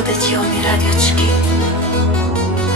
Po dëgjoni Radio Çki,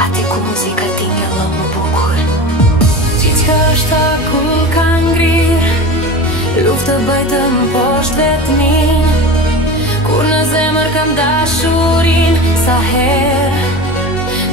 aty ku muzika ti një lloj më bukur. Gjithçka është ku ka ngrirë, luftë bëjtëm poshtë vetmin. Kur në zemër kam dashurin, sa herë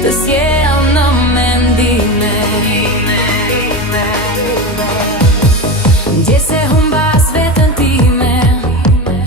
të sjell në mendime. Ndje se humbas vetën time,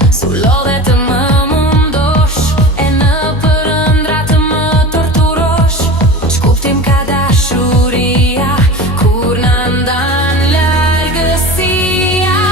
sullove të më mundosh, e në përëndra të më torturosh. Shkuptim ka dashuria, kur në ndan largësia.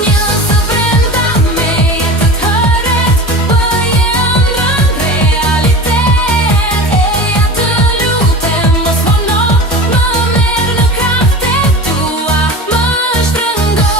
Një së brenda me jetë të hëret, bëje ëndrën realitet. Eja të lutem, mos vono, më merë në krahtet tua, më shtrëngo.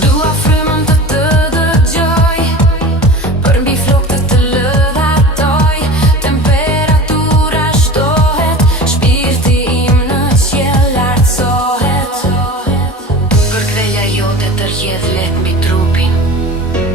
Dua frymën të të dëgjoj, për mbi flokët të lëvatoj. Temperatura shtohet, shpirti im në qiell lartësohet. Për kvelja jote të rjedh let mbi trupin,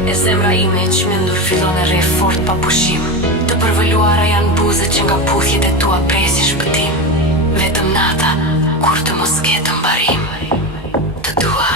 e zemra ime e çmendur fillon e rre fort pa pushim. Të përvëluara janë buzët që nga puthjet e tua presin shpëtim. Vetëm nata, kur të mos ketë mbarim, të dua.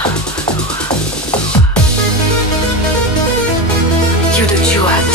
Ju dëgjuat